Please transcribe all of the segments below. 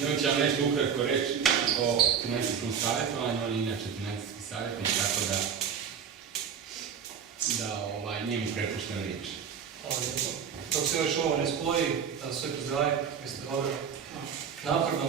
I on će vam nešto ukratko reći o financijskom savjetovanju, on je inače financijski savjetnik, tako da njemu prepuštam riječ. Hvala lijepo. Dok se još ovo ne spoji, da sve pozdravi, jeste dobro, naporno,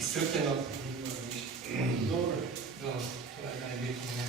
iscrpljeno. Dobro. To je najbitnije.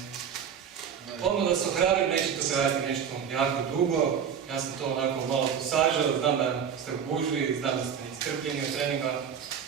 Odmah da se ohrabrim, neće to trajati nešto jako dugo. Ja sam to onako malo posažao, znam da ste u gužvi, znam da ste iscrpljeni od treninga.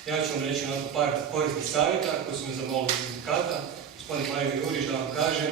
Ja ću vam reći onako par korisnih savjeta koji su me zamolili iz sindikata. Gospodin Major Jurić, da vam kažem,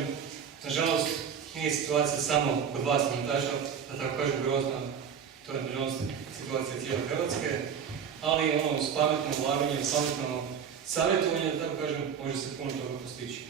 nažalost, nije situacija samo kod vas nogometaša, da tako kažem grozna, to je nažalost situacija cijele Hrvatske, ali s pametnom ulaganjem, pametno savjetovanje, da tako kažem, može se puno toga postići.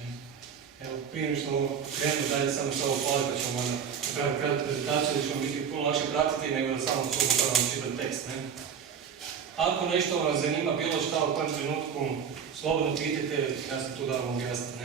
Evo, prije nego što krenu dalje, samo što ovo hvali, pa ćemo onda napraviti kratku prezentaciju, da ćemo biti puno lakše pratiti nego da samo vam čitati tekst. Ako nešto vas zanima, bilo šta u kojem trenutku, slobodno pitajte, ja sam tu da vam objasniti.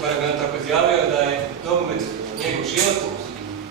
Barem je tako izjavio da je nogomet njegov život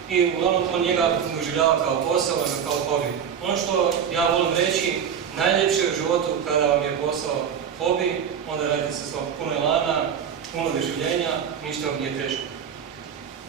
i uglavnom on njega doživljava kao posao, nego kao hobi. Ono što ja volim reći, najljepše u životu kada vam je posao hobi, onda radite sa svom puno elana, puno doživljenja, ništa vam nije teško.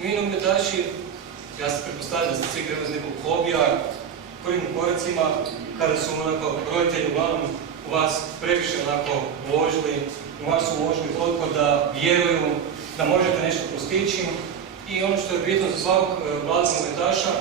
Mi nogometaši, ja se pretpostavljam da ste svi krenuli iz nekog hobija, prvim koracima, kada su roditelji uglavnom u vas previše uložili, u vas su uložili toliko da vjeruju da možete nešto postići. I ono što je bitno za svakog mladog nogometaša,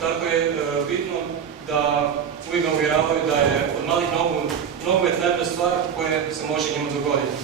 tako je bitno da uvijek ga uvjeravaju da je od malih nogu nogomet najbolja stvar koja se može njemu dogoditi.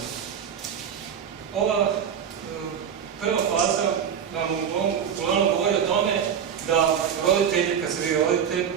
Ova prva faza vam uglavnom govori o tome da roditelji, kad se vi rodite,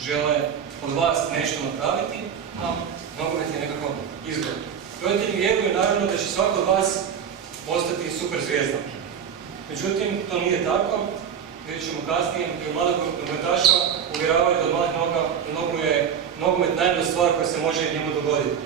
žele od vas nešto napraviti, a nogomet je nekako izgled. Roditelji vjeruju naravno da će svako od vas postati super zvijezda. Međutim, to nije tako. Vidjet ćemo kasnije, i od mladog nogometaša uvjeravaju da od malih nogu je nogomet najbolja stvar koja se može njemu dogoditi.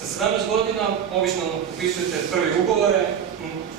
Sa 17 godina obično upisujete prvi ugovore,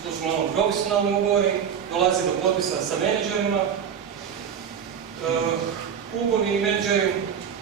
to su profesionalni ugovori, dolazi do potpisa sa menadžerima. Klubovi i menadžeri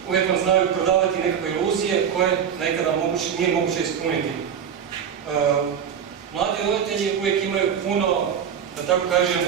uvijek vam znaju prodavati nekakve iluzije koje nekada nije moguće ispuniti. Mladi roditelji uvijek imaju puno, da tako kažem,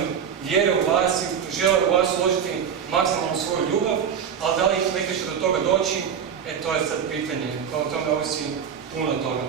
vjere u vas i žele u vas uložiti maksimalno svoju ljubav, ali da li nekada će do toga doći, to je sad pitanje, kao o tome ovisi puno toga.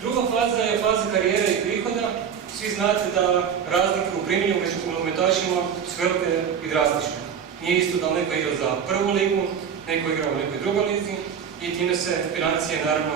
Druga faza je faza karijere i prihoda. Svi znate da razlike u primanju među nogometašima su velike i drastične. Nije isto da li neko igra za prvu ligu, neko igra u nekoj drugoj lizi i time se financije naravno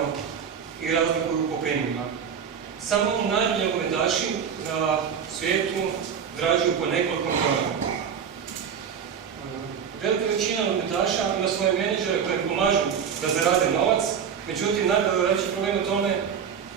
i razlikuju po primanjima. Samo najbolji nogometaši na svijetu zarađuju po nekoliko milijuna. Velika većina nogometaša ima svoje menadžere koji pomažu da zarade novac, međutim najveći problem je u tome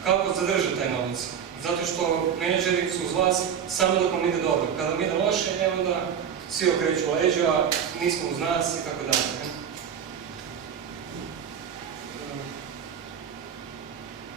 kako zadržati taj novac. Zato što menadžeri su uz vas samo dok vam ide dobro. Kada vam ide loše, onda svi okreću leđa, nismo uz nas i tako dalje.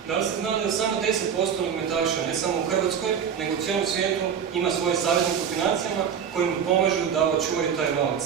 Da li ste znali da samo 10% nogometaša, ne samo u Hrvatskoj, nego u cijelom svijetu, ima svoje savjetnike u financijama koji mu pomažu da očuvaju taj novac?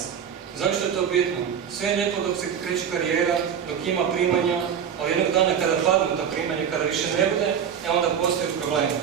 Zašto je to bitno? Sve je lijepo dok se kreće karijera, dok ima primanja, ali jednog dana kada padnu ta primanja, kada više ne bude, onda postoje problemi.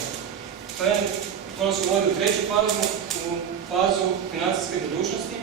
To nas uvodi u treću fazu, u fazu financijske budućnosti,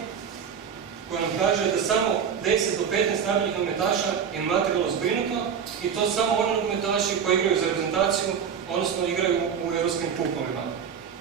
koja nam kaže da samo 10 do 15 najboljih nogometaša je materijalno zbrinuto i to samo oni nogometaši koji igraju za reprezentaciju, odnosno igraju u europskim kupovima.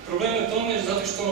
Problem je u tome zato što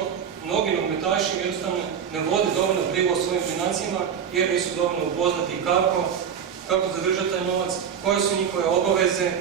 mnogi nogometaši jednostavno ne vode dovoljno brigu o svojim financijama jer nisu dovoljno upoznati kako zadržati taj novac, koje su njihove obaveze,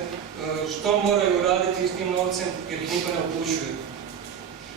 što moraju raditi s tim novcem jer ih niko ne upućuje.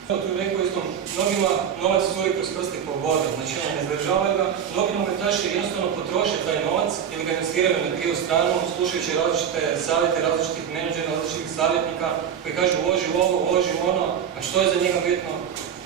Tu je rekao isto, mnogima novac stoji kroz prste kao voda, znači ne zadržavaju ga. Mnogi nogometaši jednostavno potroše taj novac ili ga investiraju na krivu stranu, slušajući različite savjete različitih menadžera, različitih savjetnika koji kažu uloži u ovo, uloži u ono, a što je za njega bitno,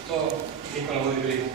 to niko ne vodi brigu.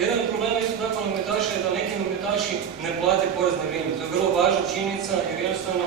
Jedan od problema isto tako nogometaša je da neki nogometaši ne plate porez na vrijeme. To je vrlo važna činjenica jer jednostavno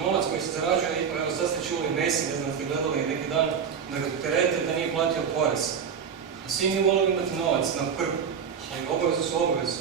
novac koji se zarađuje, evo sad ste čuli Messi, ne znam da ste gledali neki dan, da ga terete da nije platio porez. A svi mi volimo imati novac na prvu, ali obaveze su obaveze.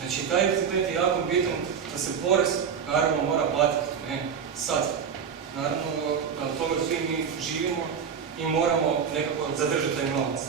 Znači, taj recipitent je jako bitan da se porez naravno mora platiti, ne sad. Naravno, na toga svi mi živimo i moramo nekako zadržati taj novac.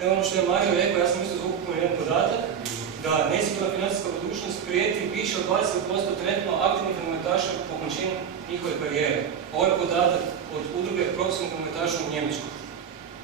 Evo ono što je Mario rekao, ja sam isto zakupio jedan podatak, da nesigurna financijska budućnost prijeti više od 20% trenutno aktivnih nogometaša po okončanju njihove karijere. Ovo je podatak od udruge profesionalnih nogometaša u Njemačkoj.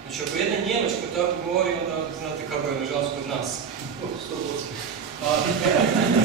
Znači, ako jedna Njemačka tako govori, onda znate kako je nažalost kod nas. 100%.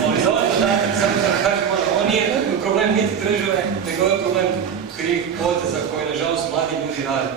Ali za ovaj podatak, samo da kažem, ovo nije problem niti države, nego je problem krivih poteza koje nažalost mladi ljudi rade.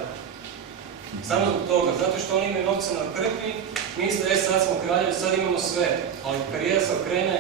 Samo zbog toga, zato što oni imaju novce na krpi, misle, sad smo kraljevi, sad imamo sve, ali karijera se okrene,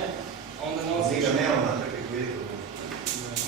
onda novac Njega nema na krpi kvitu.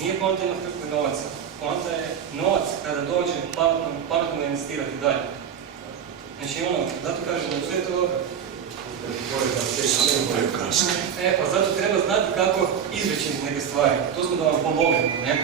Nije poanta na krpi novaca, poanta je novac kada dođe pametno investirati dalje. Znači zato kažem da sve to dobro. Pa zato treba znati kako izreći neke stvari, to smo da vam pomognemo, ne?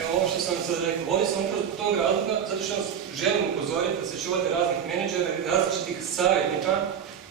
Evo ovo što sam sad rekao, ovdje sam upravo zbog tog razloga, zato što vas želim upozoriti da se čuvate raznih menadžera i različitih savjetnika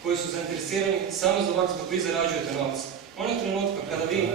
koji su zainteresirani samo za vas zbog vi zarađujete novac. Onog trenutka kada vi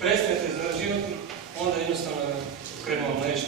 prestanete zarađivati, onda jednostavno krenemo mrežu.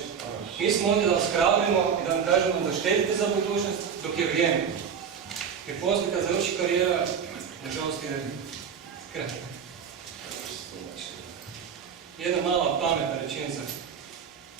Mi smo ovdje da vas hrabrimo i da vam kažemo da štedite za budućnost dok je vrijeme. Jer poslije kad završi karijera, nažalost ide kraj. Jedna mala pametna rečenica.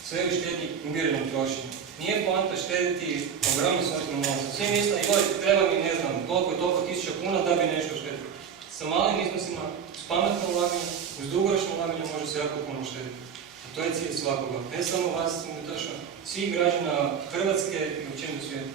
Sve u štednji umjerenom trošenju. Nije poanta štediti ogromni svojstvom novca. Svi misle, joj, treba mi, ne znam, toliko tisuća kuna da bi nešto štediti. Sa malim iznosima, s pametnom ulaganjem, uz dugoročno ulaganje može se jako puno štediti. A to je cilj svakoga. Ne samo vas, nogometaša, svih građana Hrvatske i općenito svijeta.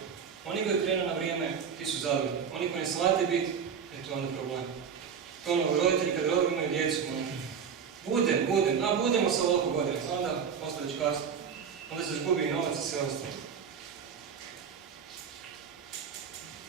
Oni koji krenu na vrijeme, ti su zadovoljni. Oni koji ne shvate biti, to je onda problem. To roditelji kad imaju djecu, budemo sa ovoliko godina, onda ostaje već kasno. Onda se izgubi i novac i sve ostalo.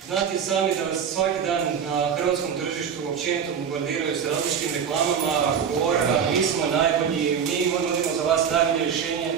Znate sami da vas svaki dan na hrvatskom tržištu općenito bombardiraju sa različitim reklamama, govora, mi smo najbolji, mi nudimo za vas najbolje rješenje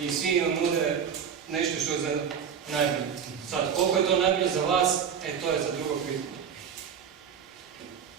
i svi vam nude nešto što je za najbolje. Sad, koliko je to najbolje za vas, to je za drugog pitanja.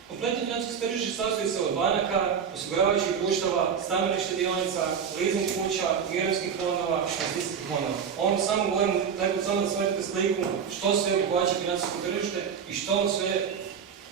Kompletno financijsko tržište sastoji se od banaka, osiguravajućih društava, stambenih štedionica, leasing kuća, mirovinskih fondova, investicijskih fondova. Ovo samo govorim, samo da shvatite sliku što sve obuhvaća financijsko tržište i što sve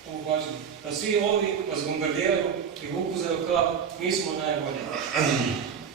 obuhvaća. Da svi ovi vas bombardiraju i vuku za rukav, mi smo najbolji.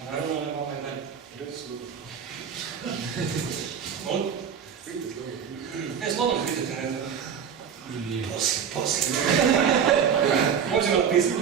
Naravno, ne mogu najbolji. Ne, slobodno pitajte, ne znam. Poslije. Možemo napisati.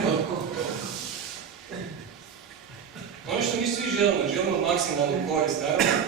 Ono što mi svi želimo maksimalnu korist,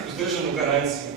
uz državnu garanciju.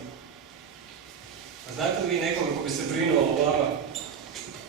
A znate li vi nekoga ko bi se brinuo o vama,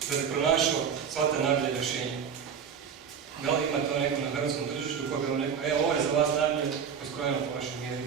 da bi pronašao sva ta najbolja rješenja? Da li ima to neko na hrvatskom tržištu ko bi vam rekao, ovo je za vas najbolje, poskrojeno po vašoj mjeri?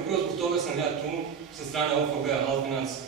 Upravo zbog toga sam ja tu, sa strane OFB-a, Alt Financija.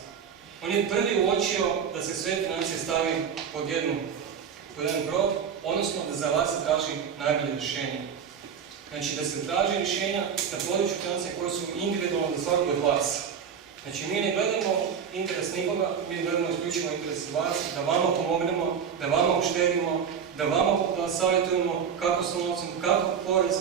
On je prvi uočio da se sve financije stavi pod jedan krov, odnosno da za vas se traži najbolje rješenje. Znači da se traži rješenja na području financija koje su individualno za svakog od vas. Znači mi ne gledamo interes nikoga, mi gledamo isključivo interes vas, da vama pomognemo, da vama uštedimo, da vama savjetujemo kako s novcem, kako porez,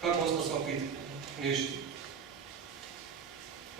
kako ostalo s vam pitanje riješiti.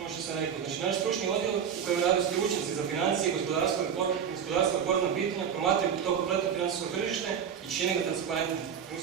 Ono što sam rekao, znači naš stručni odjel u kojem rade stručnjaci za financije, gospodarstvo i porezna pitanja promatraju to kompletno financijsko tržište i čine ga transparentnim.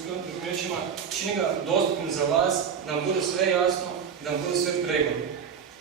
Drugim rečima, čine ga dostupnim za vas, da vam bude sve jasno i da vam bude sve pregledno.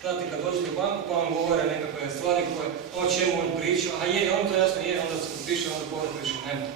Znate, kad dođete u banku pa vam govore nekakve stvari koje, o čemu on priča, a je, on to jasno je, onda se potpiše, onda povrat piše, nema.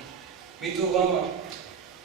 Mi tu vama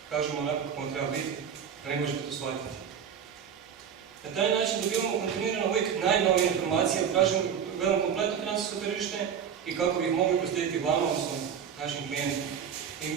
kažemo onako kako treba biti, da ne možete to shvatiti. Na taj način dobivamo kontinuirano uvijek najnovije informacije, gledamo kompletno financijsko tržište i kako bih mogli proslijediti vama, odnosno našim klijentima. I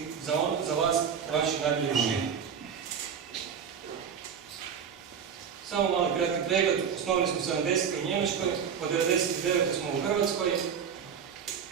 za vas pronaći najbolje rješenje. Samo malo kratki pregled, osnovali smo 70. u Njemačkoj, od 1999. smo u Hrvatskoj.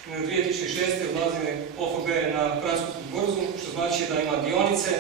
2006. odlazili OFB na francusku burzu, što znači da ima dionice.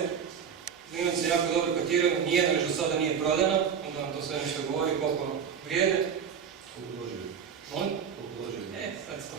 Dionice jako dobro kotiraju, nijedna još do sada nije prodana, onda vam to sve nešto govori koliko vrijede. Koliko dođe? Molim? Koliko dođe? Sad to.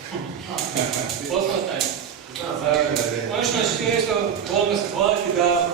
Poslovna tajna. Ono što nas čini nešto volimo se hvaliti da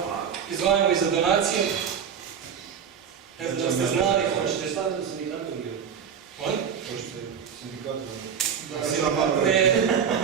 izdvajamo i za donacije. Ne znam da ste znali. Hoćete staviti u sindikatu ili? Molim? Hoćete sindikatu ili?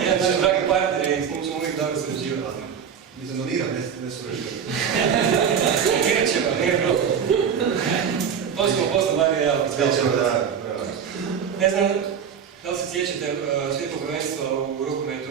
Jedan naš dragi partner i s njim ćemo uvijek dobro sređivati. Mislim, doniram, ne su reći. Donirat ćemo, nije problem. To ćemo posle bar i ja. Svećemo da... Ne znam da li se sjećate svjetskog prvenstva u rukometu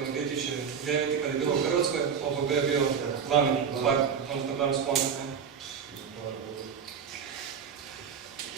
2009. kada je bilo u Hrvatskoj, OPB je bio glavni partner, odnosno glavni sponsor.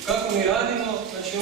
Kako mi radimo, znači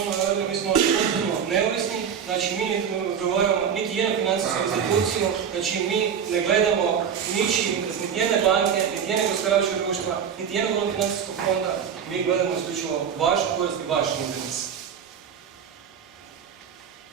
mi smo potpuno neovisni, znači mi ne progovaramo niti jednu financijsku instituciju, znači mi ne gledamo niti jedne banke, niti jedne gospodarskog društva, niti jednog financijskog fonda, mi gledamo isključivo vašu korist i vaš interes.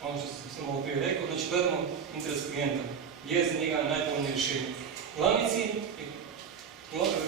Ono što sam ovo prije rekao, znači gledamo interes klijenta, gdje je za njega najpovoljnije rješenje. Glavni cilj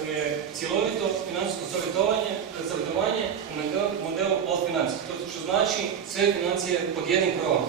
je cjelovito financijsko savjetovanje u modelu All Finance. To što znači sve financije pod jednim krovom.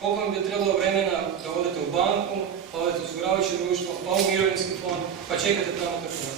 Koliko vam bi trebalo vremena da odete u banku, pa odete u osiguravajuće društvo, pa u mirovinski fond, pa čekate tamo tako.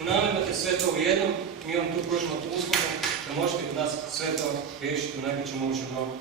Unamljate sve to u jednom, mi vam tu pružimo tu uslugu da možete kod nas sve to riješiti u najkraćem mogućem roku,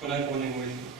po najpovoljnijim uvjetima.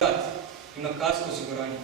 Da, ima kasko osiguranje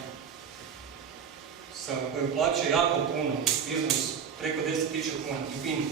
koji plaća jako puno, iznos preko 10.000 kuna, u PIN.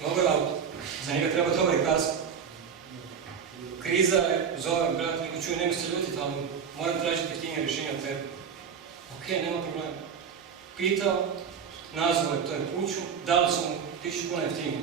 Dobar auto, za njega treba dobar i kasko. Kriza je, zovem, brat, neko čuje, nema se ljutiti, ali moram tražiti jeftinije rješenja od tebe. Ok, nema problema. Pitao, nazvao je toj kuću, dali su mu 1000 kuna jeftinije.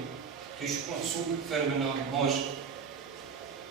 1000 kuna, super, fenomenalno, može.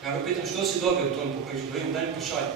Ja ga pitam što si dobio u tom pokrižu, da vidim, daj mi pošalj.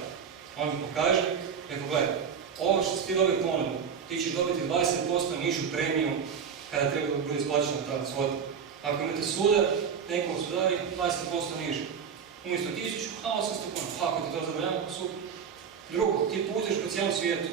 On mi pokaže, rekao, gledaj, ovo što si ti dobio ponudu, ti ćeš dobiti 20% nižu premiju kada treba da bude isplaćena ta svota. Ako imate sudar, nekom sudari, 20% niže. Umjesto 1000, a 800 kuna. Ako ti to zadovoljava, super. Drugo, ti putuješ po cijelom svijetu,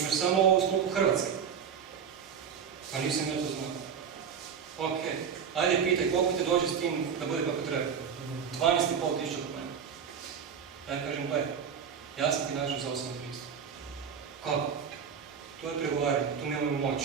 imaš samo ovo u sklopu Hrvatske. Pa nisam ja to znao. Ok, ajde pitaj koliko te dođe s tim da bude kako treba. 12.500 kuna. Ja kažem, gledaj, ja sam ti našao za 8.300. Kako? To je pregovaranje, tu nemamo moć.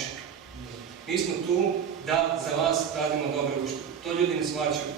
Mi smo tu da za vas radimo dobre uštede. To ljudi ne shvaćaju.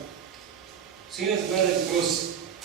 Svi ne gledaju kroz,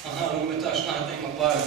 aha, nogometaš, taj ima para,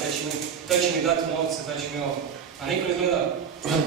taj će mi dati novce, taj će mi ovo. A niko ne gleda,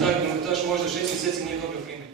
taj nogometaš možda 6 mjeseci nije dobro primjer.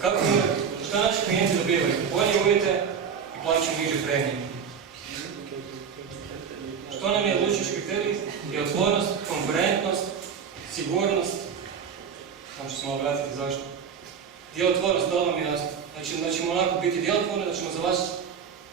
Kako mi, šta naši klijenti dobivaju? Bolje uvjete i plaćaju niže premije. Što nam je odlučujući kriterij? Je otvornost, konkurentnost, sigurnost. Samo što smo obratiti zašto. Djelotvornost, da li vam je jasno? Znači da ćemo onako biti djelotvorni, da ćemo za vas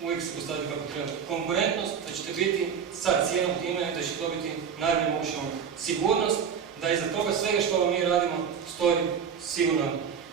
uvijek se postaviti kako treba. Konkurentnost, da ćete biti sa cijenom time, da ćete dobiti najbolje moguće. Sigurnost, da iza toga svega što vam mi radimo stoji sigurna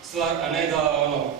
stvar, a ne da ono,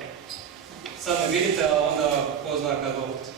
sad me vidite, a onda ko zna kad dobiti.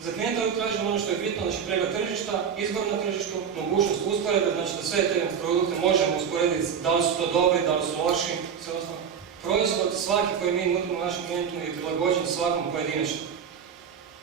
Za klijenta uvijek tražimo ono što je bitno, znači pregled tržišta, izbor na tržištu, mogućnost usporedbe, znači da sve te produkte možemo usporediti, da li su to dobri, da li su loši, sve ostalo. Proizvod svaki koji mi nudimo našem klijentu je prilagođen svakom pojedinačno.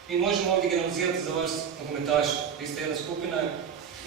Mi možemo ovdje generalizirati za vaš nogometaš, vi ste jedna skupina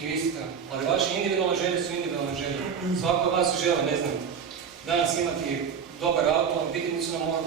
i vi ste, ali vaše individualne želje su individualne želje. Svako od vas žele, ne znam, danas imati dobar auto, ali biti nisu na moru.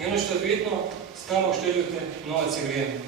I ono što je bitno, s nama uštedjujete novac i vrijeme.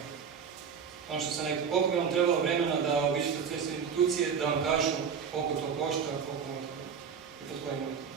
Ono što sam rekao, koliko bi vam trebalo vremena da obiđete sve institucije, da vam kažu koliko to košta, koliko možete i pod kojim uvjetima.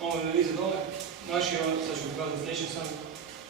Ovo je analiza dole. Sad ću pokazati sljedećem sam.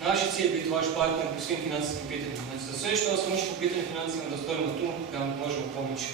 Naš je cilj biti vaš partner u svim financijskim pitanjima. Znači, za sve što vas muči po pitanju financijama, da stojimo tu, da vam možemo pomoći.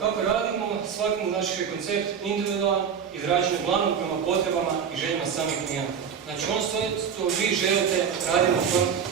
Kako radimo, svaki naš koncept individualan, izrađen uglavnom prema potrebama i željama samih klijenata. Znači ono što vi želite, radimo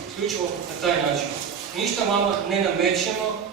isključivo na taj način. Ništa vama ne namećemo,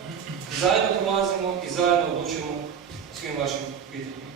zajedno prolazimo i zajedno odlučujemo svim vašim pitanjima.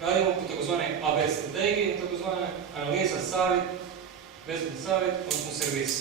Radimo po tzv. AB strategiji, tzv. analiza, savjet, besplatni savjet, odnosno servis.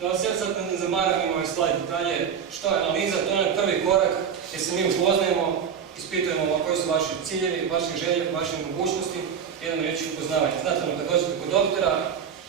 Da vas ja sad ne zamaram, imam ovaj slajd detalje, što je analiza, to je onaj prvi korak gdje se mi upoznajemo, ispitujemo koji su vaši ciljevi, vaše želje, vaše mogućnosti, jednom riječi upoznavanje. Znate, kad dođete kod doktora,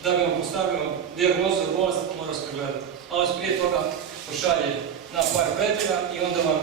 da bi vam postavio dijagnozu za bolest, mora se pregledati. Ali se prije toga pošalje na par pretraga i onda vam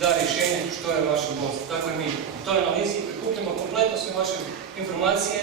da rješenje što je vaša bolest. Tako i mi u toj analizi prikupljamo kompletno sve vaše informacije,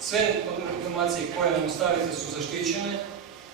sve informacije koje nam stavite su zaštićene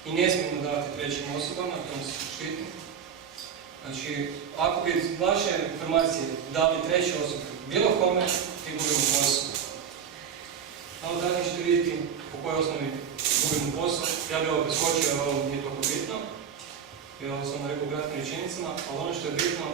i ne smijemo davati trećim osobama, to se štiti. Znači, ako bi vaše informacije dali treće osobe bilo kome, mi gubimo posao. Ali tako ćete vidjeti po kojoj osnovi gubimo posao. Ja bih ovo preskočio, jer ovo nije toliko bitno. I ovo sam rekao u kratkim rečenicama, ali ono što je bitno,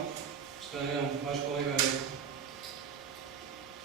što je jedan vaš kolega rekao.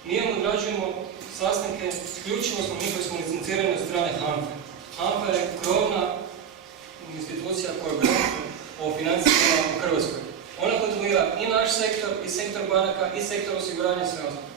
Mi odrađujemo sastanke, isključivo smo mi koji smo licencirani od strane HANFA. HANFA je krovna institucija koja brine o financijama u Hrvatskoj. Ona kontrolira i naš sektor, i sektor banaka, i sektor osiguranja i sve ostalo.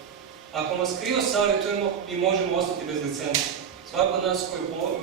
Ako nas krivo savjetujemo, mi možemo ostati bez licence. Svako od nas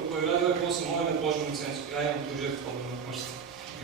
koji radi ovaj posao mora imati položenu licencu. Ja imam tu želju problema, možete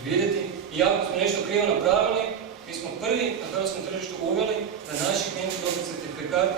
vidjeti. I ako smo nešto krivo napravili, mi smo prvi na hrvatskom tržištu uveli da naši klijenti dobiju certifikat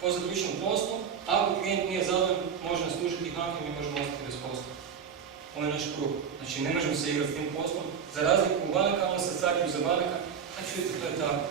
po zaključenom poslu. Ako klijent nije zadovoljan, može nas tužiti i HANFA, mi možemo ostati bez posla. Ovo je naš krug. Znači, ne možemo se igrati s tim poslom. Za razliku u banaka, onda se sakriju za banaka. Znači, vidite, to je tako.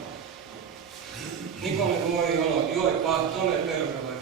Nikom ne govori ono, joj, pa tome je perokravaj.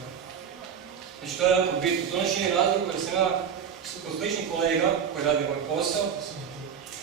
Znači, to je jako bitno. To ne čini razliku jer sam ja kod sličnih kolega koji radi ovaj posao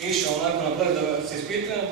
išao onako na plek da se ispitujem,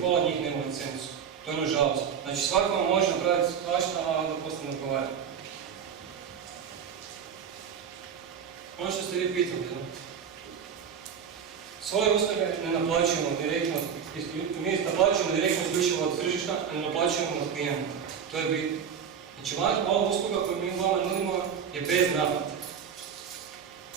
pola njih nema licencu. To je nažalost. Znači, svako vam može napraviti svašta, a onda poslije ne odgovara. Ono što ste vi pitali, svoje usluge ne naplaćujemo direktno, mi naplaćujemo direktno isključivo od tržišta, a ne naplaćujemo od klijenta. To je bitno. Znači, ova usluga koju mi vama nudimo je bez naplate.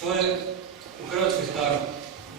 To je u Hrvatskoj tako.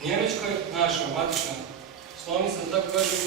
U Njemačkoj, naša matična slovnica, da tako kažem,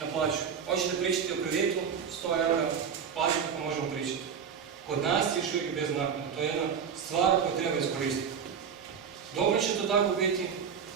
naplaćuje. Hoćete pričati o kreditu, 100 € plaćati ako možemo pričati. Kod nas je još uvijek bez naknade. To je jedna stvar koju treba iskoristiti. Dobro će to tako biti?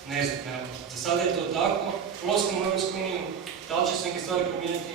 Ne znam. Za sada je to tako. Ulaskom u Europsku uniju, da li će se neke stvari promijeniti?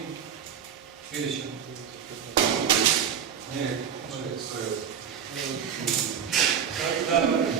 Vidjet ćemo.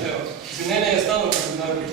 Evo, za mene je stalo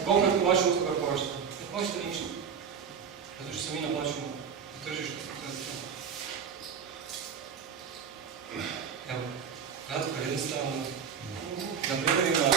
koliko vaša usluga košta. Ne košta ništa. Zato što se mi naplaćujemo na tržištu. Evo, kratko, jednostavno, na primjerima...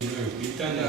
Imaju pitanja,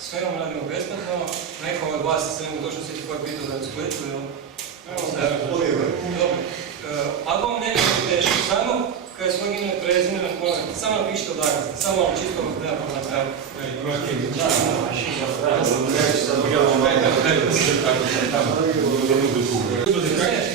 sve vam radimo besplatno, neko od vas se ne mogu točno sjetiti koja je pitao da je u Splitu, jel? Dobro. Ako vam ne biti teško, samo kada svojeg imena prezimena, samo napišite odakle, samo vam čisto nema problema.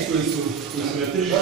Koji su na tržištu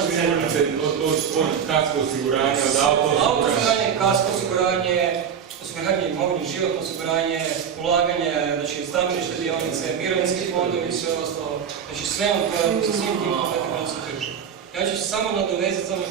od kasko osiguranja, od auto osiguranje, kasko osiguranje, osiguranje imovine, životno osiguranje, ulaganje, znači stambene štedionice, mirovinski fondovi i sve ostalo. Znači sve on koja sa svim tim kompletno se tržištu. Ja ću se samo nadovezati, samo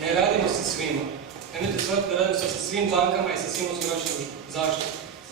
ne radimo sa svima. Nemojte shvatiti da radimo sa svim bankama i sa svim osiguračnim društvima. Zašto?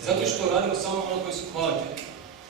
Zato što radimo samo ono koji su kvalitetni,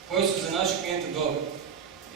koji su za naše klijente dobri.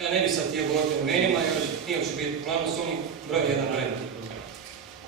Ja ne bih sad htio govoriti o imenima, jer nije će biti, uglavnom su oni broj jedan brend.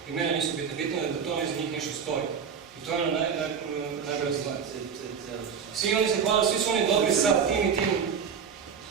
Imena nisu bitne, bitno je da to iz njih nešto stoji. I to je ono najbolja stvar. Svi oni se hvale, svi su oni dobri sa tim i tim,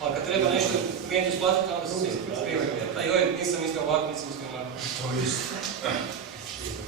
ali kad treba nešto klijentu isplatiti, onda se svi skrivaju. A joj, nisam mislio ovako, nisam mislio ovako.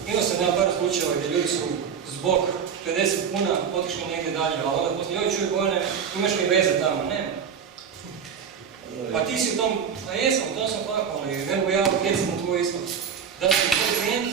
Imao sam jedan par slučajeva gdje ljudi su zbog 50 kuna otišli negdje dalje, ali onda poslije, joj čuj Bojane, imaš li veze tamo? Nema. Pa ti si u tom, a jesam, u tom sam tako, ali ne mogu ja utjecati na tvoj isplatu. Da si tvoj klijent,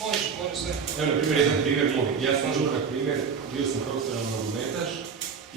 može sve. Evo, na primjer, jedan primjer moj. Ja sam žutak primjer, bio sam profesionalni nogometaš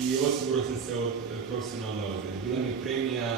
i osigurao sam se od profesionalne ozljede. Bila mi je premija,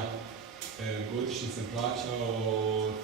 godišnje sam plaćao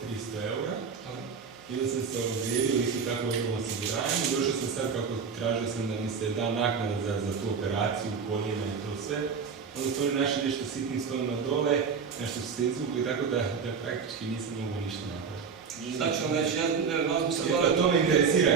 300 €. I onda sam se ozlijedio, isto tako imao osiguranje. Došao sam sad kako tražio sam da mi se da naknada za tu operaciju, koljena i to sve. Onda su oni našli nešto sitnim stolima dole, nešto su se izvukli, tako da praktički nisam mogao ništa napraviti. Sad ću vam reći, ja ne znam se To me interesira,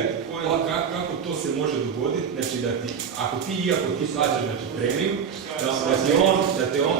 kako to se može dogoditi, znači ako ti plaćaš znači, premiju, da te on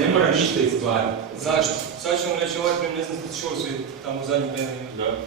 ne mora ništa isplatiti. Zašto? Sad ću vam reći ovaj primjer, ne znam da ste čuli svi tamo u zadnjim premijima. Da.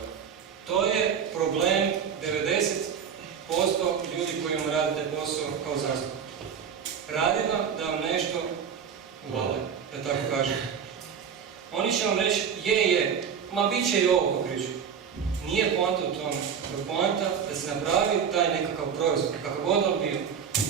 To je problem 90% ljudi koji vam rade taj posao kao zastupnik. Radi vam da vam nešto uvale, da tako kažem. Oni će vam reći, ma bit će i ovo pokriču. Nije poanta u tome, nego poanta da se napravi taj nekakav proizvod, kako god on bio,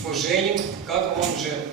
po želji, kako on želi.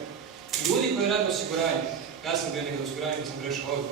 Ljudi koji rade osiguranje, ja sam bio nekad osiguranje kad sam prešao ovdje,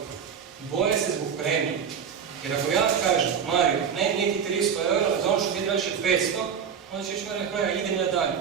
boje se zbog premije. Jer ako ja kažem, Mario, ne, nije ti 300 eura, za ono što ti tražiš je 500, onda će Mario, idem ja dalje.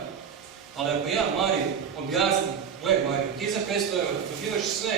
Ali ako ja, Mario, objasnim, gledaj Mario, ti za 500 eura dobivaš sve,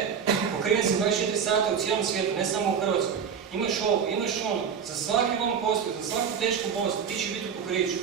pokriven si 24 sata u cijelom svijetu, ne samo u Hrvatskoj. Imaš ovo, imaš ono, za svaki lom postoji, za svaku tešku bolest, ti će biti u pokriću.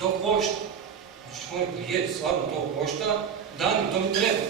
To košta. Znači, stvarno to košta, to mi treba.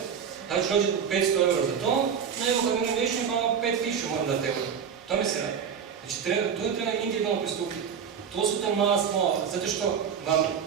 Da ću rođeti 500 eura za to, nego kad mi ne više, imamo 5000 moram dati eura. To mi se radi. Znači, to treba individualno pristupiti. To su te mala slova, zato što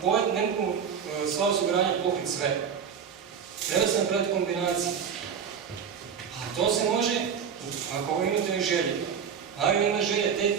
vam ne mogu sva osiguranja pokriti sve. Treba se napraviti kombinaciju. A to se može, ako imate i želje. Mario ima želje, te,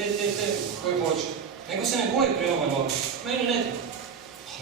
koje hoće. Nego se ne boji preloma noga. Meni ne treba.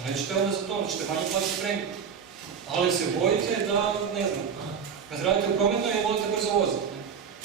Nećete onda za to, nećete manje platiti premiju. Ali se bojite da, ne znam, kad radite u prometnoj i volite brzo voziti.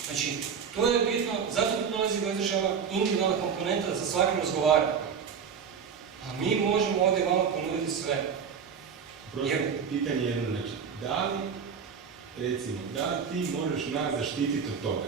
Znači, to je bitno, zato tu dolazi do izražava individualna komponenta da sa svakim razgovara. A mi možemo ovdje vama ponuditi sve. Prosto pitanje je jedno, znači, da li ti možeš nas zaštititi od toga?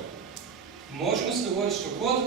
Možemo se dogovoriti što god,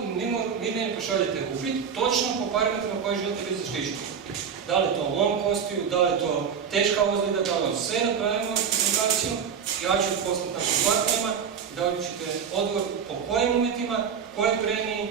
vi meni pošaljete upit, točno po parametrima koje želite biti zaštićeni. Da li je to lom kostiju, da li je to teška ozljeda, da li sve napravimo komunikaciju, ja ću poslati tako partnerima, da li ćete odgovor po kojim uvjetima, koje premiji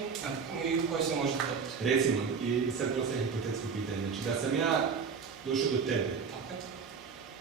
i koje se može dobiti. Recimo, i sad postavljam hipotetsko pitanje, znači da sam ja došao do tebe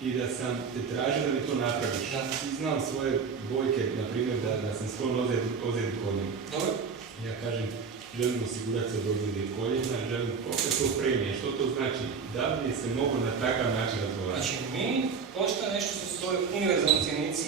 i da sam te tražio da mi to napraviš. I znam svoje bojke, na primjer, da sam sklon ozljedi koljena. Dobro. Ja kažem, želim osigurati se od ozljede koljena, želim opet to premije. Što to znači? Da li se mogu na takav način razgovarati? Znači, mi postoje nešto što su svoje univerzalni cjenici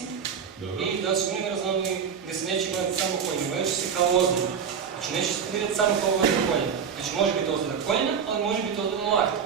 i da su univerzalni gdje se neće gledati samo koljena, gledat će se kao ozljeda. Znači, neće se gledati samo kao ozljeda koljena. Znači, može biti ozljeda koljena, ali može biti ozljeda lakta.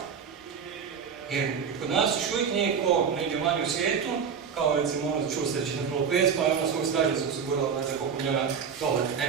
Jer kod nas još uvijek nije ko negdje manje u svijetu, kao recimo ono čuo se reći na Prolopec, pa je ona svog stražnicu osigurala na koliko milijona dolara, ne?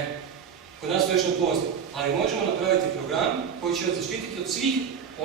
Kod nas to još ne postoji, ali možemo napraviti program koji će vas zaštititi od svih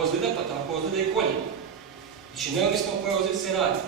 ozljeda, pa tako ozljeda i koljena. Znači neovisno o kojoj ozljedi se radi.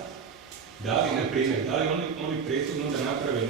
Da li, na primjer, da li oni prethodno da naprave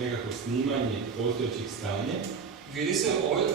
nekako snimanje postojećih stanja? Vidi se,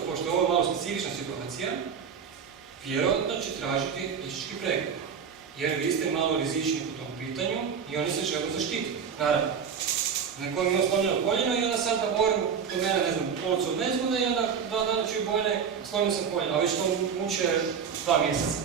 pošto je ovo malo specifična situacija, vjerojatno će tražiti liječnički pregled. Jer vi ste malo rizični po tom pitanju i oni se žele zaštititi. Naravno, neko mi je oslonjeno koljeno i onda sad da govorim kod mene, ne znam, policu od nezgode i onda 2 dana ću i bojne, slonio sam koljeno, a već to muče 2 mjeseca.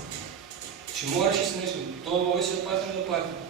Znači morat će se nešto, to ovisi od partnera do partnera.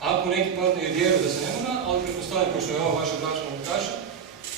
Ako neki partner vjeruju da se ne mora, ali pretpostavljam, pošto je ovo vaša bračna montaža,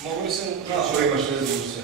mogu li se... Ako imaš vezu u sve.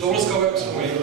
Do ulaska u Europsku uniju.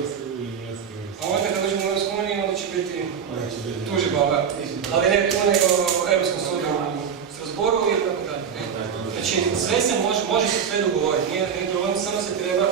A onda kad dođemo u Europsku uniju, onda će biti tužba. Ali ne tu nego u Europskom sudu u Strasbourgu i tako dalje. Znači, sve se može se sve dogovoriti. Nije problem, samo se treba,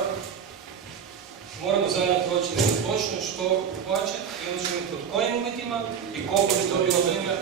moramo zajedno proći točno što hoće i onda ćemo pod kojim uvjetima i koliko bi to bilo vremena.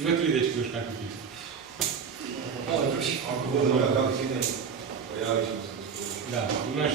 Imate li dečki još kakve pitanje? Hvala, druži. Ako budemo ja kakvi pitanje, pojavit ćemo se. Da, imaš,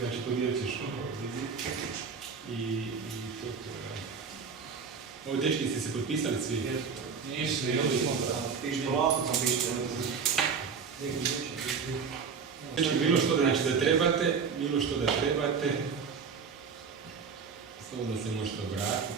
znači podijelit ćeš vizik i to. Ovo dečki ste se potpisali svi? Nisu, Piši polako, sam piši. Bilo što znači da trebate, slobodno se možete obratiti.